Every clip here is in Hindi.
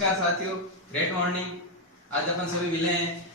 नमस्कार साथियों, ग्रेट मॉर्निंग। आज अपन सभी मिले हैं,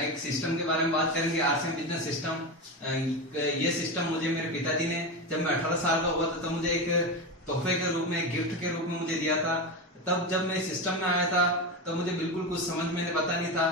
एक सिस्टम के बारे में बात करेंगे, आरसीएम बिजनेस सिस्टम। ये सिस्टम मुझे मेरे पिताजी ने जब मैं 18 साल का हुआ था तो मुझे एक तोहफे के रूप में, गिफ्ट के रूप में मुझे दिया था। तब जब मैं सिस्टम में आया था तो मुझे बिल्कुल कुछ समझ में पता नहीं था।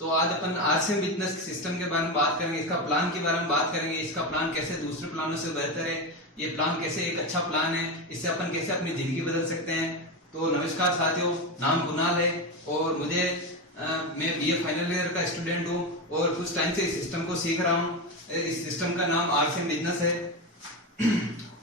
तो आज अपन आरसीएम बिजनेस सिस्टम के बारे में बात करेंगे, इसका प्लान के बारे में बात करेंगे, इसका प्लान कैसे दूसरे प्लानों से बेहतर है, ये प्लान कैसे एक अच्छा प्लान है, इससे अपन कैसे अपनी जिंदगी बदल सकते हैं। तो नमस्कार साथियों, नाम कुणाल है और मैं बीए फाइनल ईयर का स्टूडेंट हूँ और कुछ टाइम से इस सिस्टम को सीख रहा हूँ। इस सिस्टम का नाम आरसीएम बिजनेस है।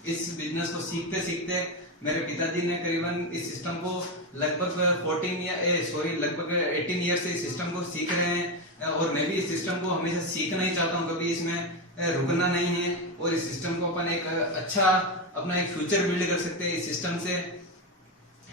इस बिजनेस को सीखते सीखते मेरे पिताजी ने करीबन इस सिस्टम को लगभग 18 ईयर से इस सिस्टम को सीख रहे हैं और मैं भी इस सिस्टम को हमेशा सीखना ही चाहता हूँ, कभी इसमें रुकना नहीं है। और इस सिस्टम को अपन एक अच्छा अपना एक फ्यूचर बिल्ड कर सकते हैं इस सिस्टम से।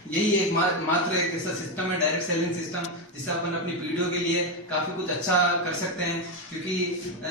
यही एक मात्र एक ऐसा सिस्टम है, डायरेक्ट सेलिंग सिस्टम, जिससे अपन अपनी पीढ़ियों के लिए काफी कुछ अच्छा कर सकते हैं। क्योंकि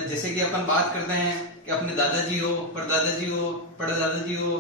जैसे कि अपन बात करते हैं कि अपने दादाजी हो, परदादाजी हो, पड़दादाजी हो,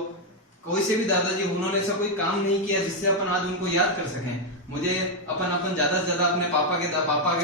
कोई से भी दादाजी, उन्होंने ऐसा कोई काम नहीं किया जिससे अपन आज उनको याद कर सकें। मुझे अपन ज्यादा से ज्यादा अपने पापा के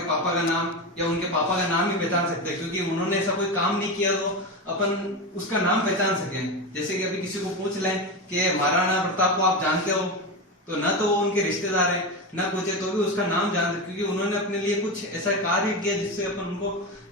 पापा का नाम या उनके पापा का नाम ही पहचान सकते हैं, क्योंकि उन्होंने ऐसा कोई काम नहीं किया तो अपन उसका नाम पहचान सकें। जैसे कि अभी किसी को पूछ लें कि महाराणा प्रताप को आप जानते हो, तो ना तो वो उनके रिश्तेदार हैं ना कुछ है, तो भी उसका नाम जानते, क्योंकि उन्होंने अपने लिए कुछ ऐसा कार्य किया जिससे अपन उनको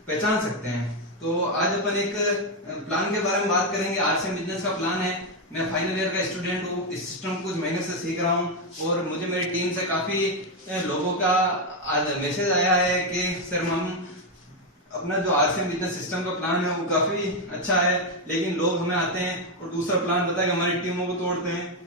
पहचान सकते हैं। तो आज अपन एक प्लान के बारे में बात करेंगे। आरसीएम बिजनेस का प्लान है। मैं फाइनल ईयर का स्टूडेंट हूँ, इस सिस्टम कुछ महीने से सीख रहा हूँ और मुझे मेरी टीम से काफी लोगों का मैसेज आया है कि सर हम अपना जो आरसीएम बिजनेस सिस्टम का प्लान है वो काफी अच्छा है, लेकिन लोग हमें आते हैं और दूसरा प्लान बताए हमारी टीमों को तोड़ते हैं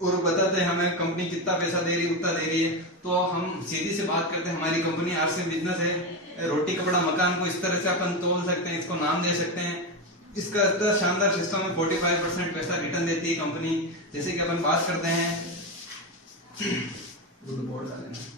और बताते हैं हमें कंपनी कितना पैसा दे रही है, उतना दे रही है। तो हम सीधी से बात करते हैं, हमारी कंपनी आरसीएम बिजनेस है। रोटी कपड़ा मकान को इस तरह से अपन तोल सकते हैं, इसको नाम दे सकते हैं। इसका इतना शानदार सिस्टम है, 45% पैसा रिटर्न देती है कंपनी। जैसे कि अपन बात करते हैं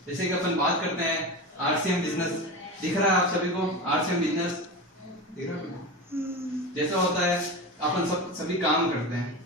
जैसे कि अपन बात करते हैं आरसीएम बिजनेस, दिख रहा है आप सभी को? आरसीएम बिजनेस दिख रहा है? जैसा होता है अपन सभी काम करते हैं।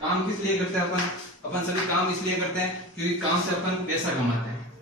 काम किस लिए करते हैं अपन सभी काम इसलिए करते हैं क्योंकि काम से अपन पैसा कमाते हैं।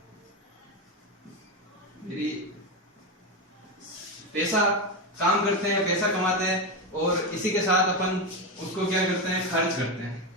पैसा काम करते हैं, पैसा कमाते हैं और इसी के साथ अपन उसको क्या करते हैं, खर्च करते हैं।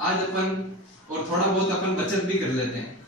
आज अपन और थोड़ा बहुत अपन बचत भी कर लेते हैं,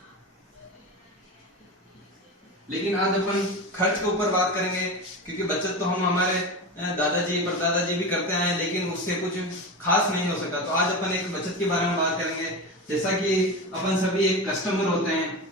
लेकिन आज अपन खर्च के ऊपर बात करेंगे, क्योंकि बचत तो हम हमारे दादाजी परदादाजी भी करते आए हैं, लेकिन उससे कुछ खास नहीं हो सका। तो आज अपन एक बचत के बारे में बात करेंगे। जैसा कि अपन सभी एक कस्टमर होते हैं,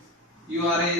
यू आर ए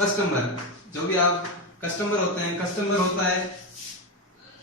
कस्टमर, जो भी आप कस्टमर होते हैं, कस्टमर होता है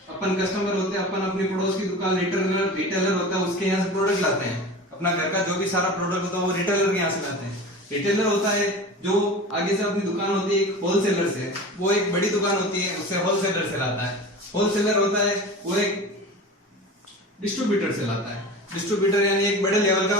अपन कस्टमर होते हैं, अपन अपनी पड़ोस की दुकान रिटेलर होता है, उसके यहाँ से प्रोडक्ट लाते हैं। अपना घर का जो भी सारा प्रोडक्ट होता है वो रिटेलर के यहाँ से लाते हैं। रिटेलर होता है जो आगे से अपनी दुकान होती है एक होलसेलर से, वो एक बड़ी दुकान होती है उससे होलसेलर से लाता है। होलसेलर होता है वो एक डिस्ट्रीब्यूटर से लाता है। डिस्ट्रीब्यूटर यानी एक बड़े लेवल का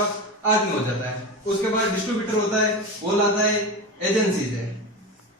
आदमी हो जाता है। उसके बाद डिस्ट्रीब्यूटर होता है वो लाता है एजेंसी से।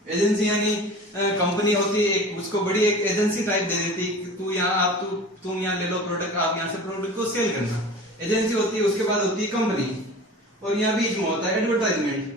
एजेंसी यानी कंपनी होती है एक, उसको बड़ी एक एजेंसी टाइप दे देती है, तुम यहाँ ले लो प्रोडक्ट, आप यहाँ से प्रोडक्ट को सेल करना। एजेंसी होती है। उसके बाद होती है कंपनी और यहाँ बीच में होता है एडवर्टाइजमेंट।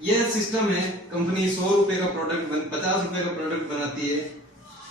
यह सिस्टम है। कंपनी 100 रुपए का प्रोडक्ट 50 रुपए का प्रोडक्ट बनाती है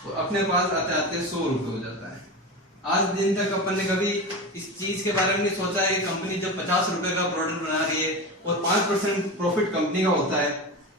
तो अपने पास आते आते 100 रुपए हो जाता है। आज दिन तक अपन ने कभी इस चीज के बारे में नहीं सोचा है कि कंपनी जब 50 रुपए का प्रोडक्ट बना रही है और 5% प्रॉफिट कंपनी का होता है,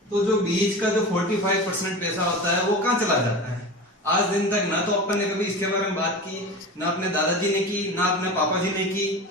तो जो बीच का जो 45% पैसा होता है वो कहाँ चला जाता है। आज दिन तक ना तो अपन ने कभी इसके बारे में बात की, ना अपने दादाजी ने की, ना अपने पापा जी ने की,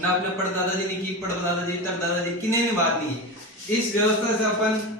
ना अपने परदादाजी ने की, परदादाजी तरदादाजी की ने बात नहीं की। इस व्यवस्था से अपन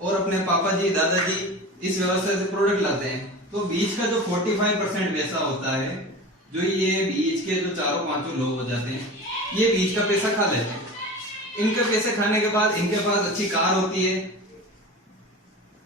और अपने पापा जी दादाजी इस व्यवस्था से प्रोडक्ट लाते हैं। तो बीच का जो 45% पैसा होता है, जो ये बीच के जो 4-5 लोग हो जाते हैं, ये बीच का पैसा खा लेते हैं। इनके पैसे खाने के बाद इनके पास अच्छी कार होती है,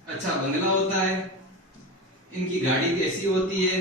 अच्छा बंगला होता है, इनकी गाड़ी भी ऐसी होती है,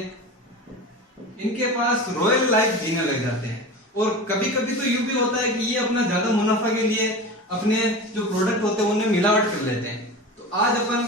इनके पास रॉयल लाइफ जीने लग जाते हैं। और कभी कभी तो यूं भी होता है कि ये अपना ज्यादा मुनाफा के लिए अपने जो प्रोडक्ट होते हैं उनमें मिलावट कर लेते हैं। तो आज अपन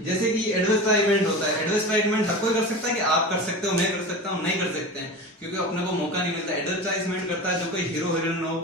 जैसे कि एडवर्टाइजमेंट होता है, एडवर्टाइजमेंट हर कोई कर सकता है कि आप कर सकते हो, मैं कर सकता हूँ, नहीं कर सकते हैं, क्योंकि अपने को मौका नहीं मिलता। एडवर्टाइजमेंट करता है जो कोई हीरो हीरोइन हो,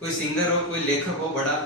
कोई सिंगर हो, कोई लेखक हो बड़ा,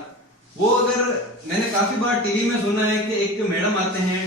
वो अगर मैंने काफी बार टीवी में सुना है कि एक मैडम आते हैं,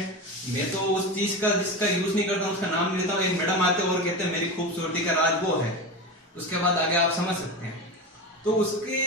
मैं तो उस चीज का जिसका यूज नहीं करता हूँ उसका नाम नहीं लेता हूँ, एक मैडम आते हैं और कहते हैं मेरी खूबसूरती का राज वो है, उसके बाद आगे आप समझ सकते हैं। तो उसके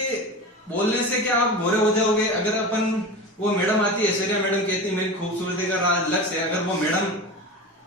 बोलने से क्या आप गोरे हो जाओगे? अगर अपन वो मैडम आती है, ऐश्वर्या मैडम कहती है मेरी खूबसूरती का राज लक्ष्य है, अगर वो मैडम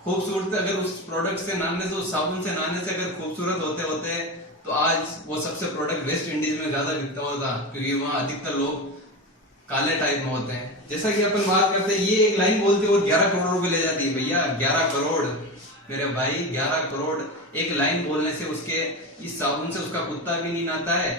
खूबसूरत, अगर उस प्रोडक्ट से नहाने से, उस साबुन से नहाने से अगर खूबसूरत होते होते तो आज वो सबसे प्रोडक्ट वेस्ट इंडीज में ज्यादा बिकता होता, क्योंकि वहां अधिकतर लोग काले टाइप में होते हैं। जैसा कि अपन बात करते हैं, ये एक लाइन बोलती है और 11 करोड़ रुपए ले जाती है। भैया 11 करोड़, मेरे भाई 11 करोड़ एक लाइन बोलने से, उसके इस साबुन से उसका कुत्ता भी नहीं नहाता है।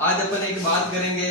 आज अपन एक बात करेंगे,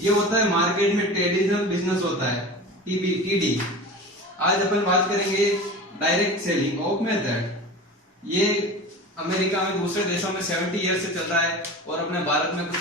ये होता है मार्केट में ट्रेडिशनल बिजनेस होता है, टीडी। आज अपन बात करेंगे डायरेक्ट सेलिंग ऑफ मेथड। ये अमेरिका में, दूसरे देशों में 70 ईयर से चल रहा है, और अपने भारत में कुछ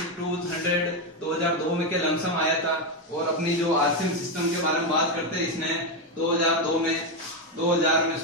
2002 में के लमसम आया था। और अपनी जो आरसीएम सिस्टम के बारे में बात करते हैं, इसने 2000 में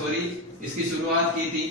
इसकी शुरुआत की थी।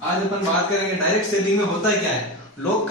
आज अपन बात करेंगे डायरेक्ट सेलिंग में होता है क्या है। लोग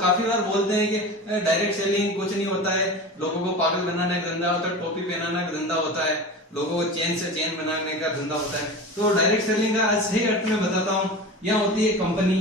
काफी बार बोलते हैं कि डायरेक्ट सेलिंग कुछ नहीं होता है, लोगों को पागल बनाने का धंधा होता है, टोपी पहनाने का धंधा होता है, लोगों को चेन से चेन बनाने का धंधा होता है। तो डायरेक्ट सेलिंग का सही अर्थ में बताता हूँ। यहाँ होती है कंपनी,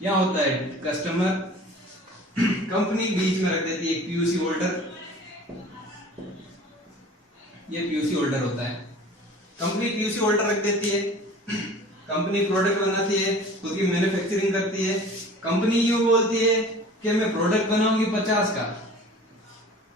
यहाँ होता है कस्टमर, कंपनी बीच में रख देती है एक पीयूसी होल्डर, ये पीयूसी होल्डर होता है। कंपनी पीयूसी होल्डर रख देती है, कंपनी प्रोडक्ट बनाती है, खुद की मैन्युफैक्चरिंग करती है। कंपनी यूं बोलती है कि मैं प्रोडक्ट बनाऊंगी 50 का,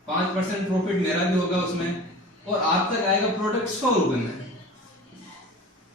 5% प्रॉफिट मेरा भी होगा उसमें, और आप तक आएगा प्रोडक्ट 100 रुपए में।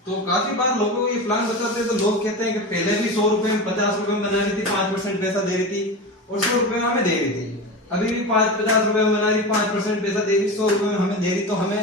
तो काफी बार लोगों को ये प्लान बताते हैं तो लोग कहते हैं कि पहले भी 100 रुपए में, 50 रुपए में बना रही थी, 5% पैसा दे रही थी, और 100 रुपए में हमें दे रही थी। अभी भी 50 रुपए में बना रही, 5% पैसा दे रही, 100 रुपए में हमें दे रही, तो हमें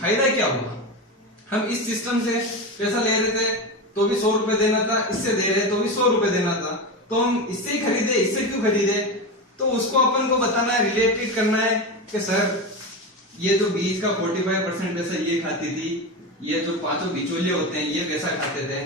फायदा क्या हुआ? हम इस सिस्टम से पैसा ले रहे थे तो भी 100 रुपए देना था, इससे दे रहे तो भी 100 रुपए देना था, तो हम इससे ही खरीदे, इससे क्यों खरीदे? तो उसको अपन को बताना है, रिलेटेड करना है कि सर ये जो बीच का 45% पैसा ये खाती थी, ये जो 5 बिचौलिए होते हैं ये पैसा खाते थे,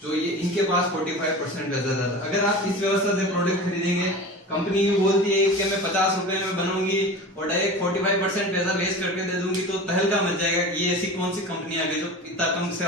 जो ये इनके पास 45% पैसा था। अगर आप इस व्यवस्था से प्रोडक्ट खरीदेंगे, कंपनी भी बोलती है कि मैं 50 रुपए में बनाऊंगी और डायरेक्ट 45% पैसा वेस्ट करके दे दूंगी, तो तहलका मच जाएगा कि ये ऐसी कौन सी कंपनी आ गई जो इतना कम से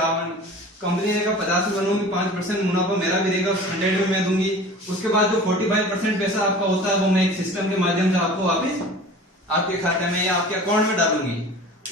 कंपनी ने कहा 50 में बनूंगी, 5% मुनाफा मेरा भी रहेगा, 100 में मैं दूंगी। उसके बाद जो 45% पैसा आपका होता है वो मैं एक सिस्टम के माध्यम से आपको वापस आपके खाते में या आपके अकाउंट में डालूंगी।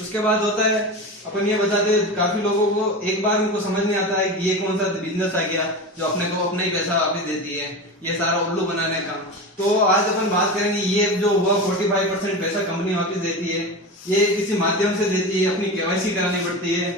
उसके बाद होता है, अपन ये बताते हैं, काफी लोगों को एक बार उनको समझ नहीं आता है कि ये कौन सा बिजनेस आ गया जो अपने को अपना ही पैसा वापस देती है, ये सारा उल्लू बनाने का। तो आज अपन बात करेंगे, ये जो हुआ 45% पैसा कंपनी वापस देती है, ये किसी माध्यम से देती है, अपनी केवाईसी करानी पड़ती है।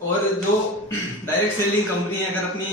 और जो डायरेक्ट सेलिंग कंपनी है अगर अपनी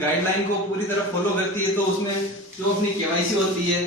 गाइडलाइन को पूरी तरह फॉलो करती है तो उसमें जो अपनी केवाईसी होती है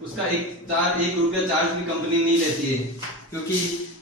उसका 1 रुपया चार्ज भी कंपनी नहीं लेती है, क्योंकि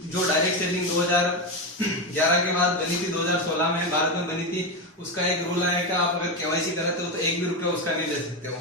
जो डायरेक्ट सेलिंग 2011 के बाद बनी थी, 2016 में भारत में बनी थी, उसका एक रूल है कि आप अगर केवाईसी कराते हो तो 1 भी रुपया उसका नहीं ले सकते हो।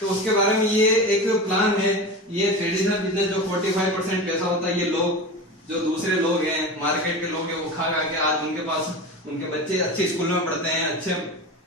तो उसके बारे में ये एक प्लान है। ये ट्रेडिशनल बिजनेस जो 45% पैसा होता है, ये लोग जो दूसरे लोग हैं, मार्केट के लोग हैं, वो खा के आज उनके पास उनके बच्चे अच्छे स्कूल में पढ़ते हैं, अच्छे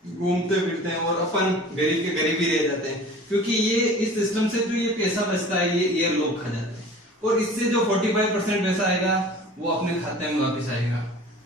घूमते फिरते हैं, और अपन गरीब के गरीब ही रह जाते हैं, क्योंकि ये इस सिस्टम से जो ये पैसा बचता है ये लोग खा जाते हैं, और इससे जो 45% पैसा आएगा वो अपने खाते में वापस आएगा।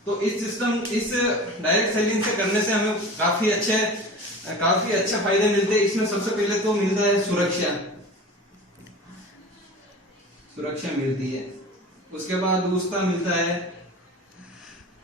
तो इस सिस्टम, इस डायरेक्ट सेलिंग से करने से हमें काफी अच्छे फायदे मिलते हैं। इसमें सबसे पहले तो मिलता है सुरक्षा मिलती है। उसके बाद दूसरा मिलता है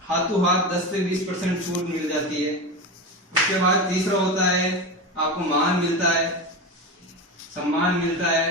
हाथों हाथ 10 से 20% छूट मिल जाती है। उसके बाद तीसरा होता है आपको मान मिलता है, सम्मान मिलता है,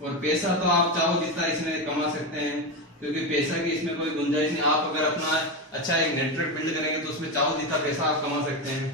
और पैसा तो आप चाहो जितना इसमें कमा सकते हैं, क्योंकि पैसा की इसमें कोई गुंजाइश नहीं। आप अगर अपना अच्छा एक नेटवर्क बिल्ड करेंगे तो उसमें चाहो जितना पैसा आप कमा सकते हैं।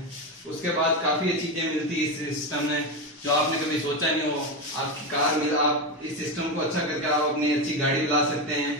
उसके बाद काफी अच्छी चीजें मिलती है इस सिस्टम में जो आपने कभी सोचा नहीं हो। आपकी कार मिल, आप इस सिस्टम को अच्छा करके आप अपनी अच्छी गाड़ी ला सकते हैं,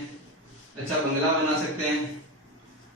अच्छा बंगला बना सकते हैं,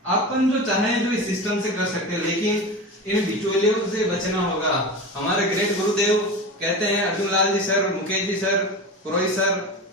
अपन जो चाहें जो इस सिस्टम से कर सकते हैं, लेकिन इन बिचौलियों से बचना होगा। हमारे ग्रेट गुरुदेव कहते हैं, अर्जुन लाल जी सर, मुकेश जी सर, पुरोहित sir,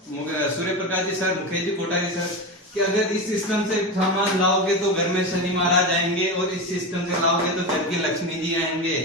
Surya Prakash ji sir, Mukesh ji Kothari sir, कि अगर इस सिस्टम से सामान लाओगे तो घर में शनि महाराज आएंगे और इस सिस्टम से लाओगे तो घर की लक्ष्मी जी आएंगे।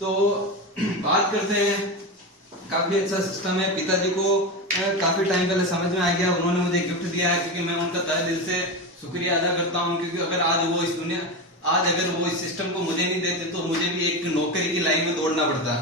तो बात करते हैं, काफी अच्छा सिस्टम है। पिताजी को काफी टाइम पहले समझ में आ गया, उन्होंने मुझे गिफ्ट दिया है, क्योंकि मैं उनका तहे दिल से शुक्रिया अदा करता हूँ। क्योंकि अगर आज वो इस सिस्टम को मुझे नहीं देते तो मुझे भी एक नौकरी की लाइन में दौड़ना पड़ता,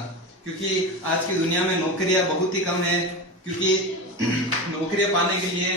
क्योंकि आज की दुनिया में नौकरियां बहुत ही कम है। क्योंकि नौकरियां पाने के लिए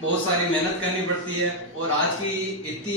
बहुत सारी मेहनत करनी पड़ती है, और आज की इतनी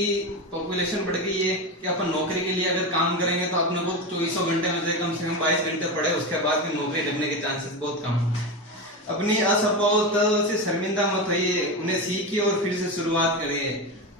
पॉपुलेशन बढ़ गई है कि अपन नौकरी के लिए अगर काम करेंगे तो अपने को 2400 घंटे में से कम 22 घंटे पड़े, उसके बाद भी नौकरी लगने के चांसेस बहुत कम है। अपनी असफलता से शर्मिंदा मत होइए, उन्हें सीखिए और फिर से शुरुआत करिए।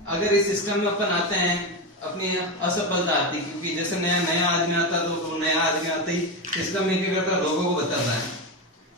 अगर इस सिस्टम में अपन आते हैं, अपनी असफलता आती, क्योंकि जैसे नया आदमी आता तो नया आदमी आता ही सिस्टम में क्या करता, लोगों को बताता है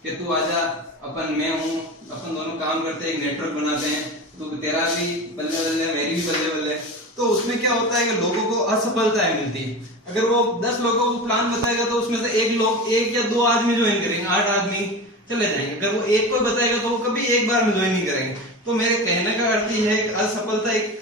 कि तू आजा, अपन मैं हूँ, अपन दोनों काम करते हैं, एक नेटवर्क बनाते हैं, तो तेरा भी बल्ले बल्ले, मेरी भी बल्ले बल्ले। तो उसमें क्या होता है कि लोगों को असफलताएं मिलती है। अगर वो 10 लोगों को प्लान बताएगा तो उसमें से एक या 2 आदमी ज्वाइन करेंगे, 8 आदमी चले जाएंगे। अगर वो एक को बताएगा तो वो कभी एक बार में ज्वाइन नहीं करेंगे। तो मेरे कहने का अर्थ ये है कि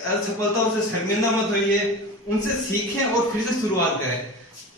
असफलताओं से शर्मिंदा मत होइए, उनसे सीखें और फिर से शुरुआत करें।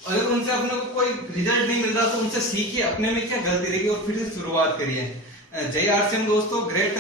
अगर उनसे अपने को कोई रिजल्ट नहीं मिल रहा तो उनसे सीखिए, अपने में क्या गलती रही और फिर से शुरुआत करिए। जय आरसीएम दोस्तों, ग्रेट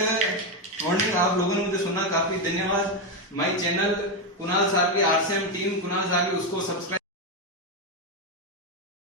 मॉर्निंग। आप लोगों ने मुझे सुना, काफी धन्यवाद। My channel Kunal Sarki, RCM team Kunal Sarki, उसको सब्सक्राइब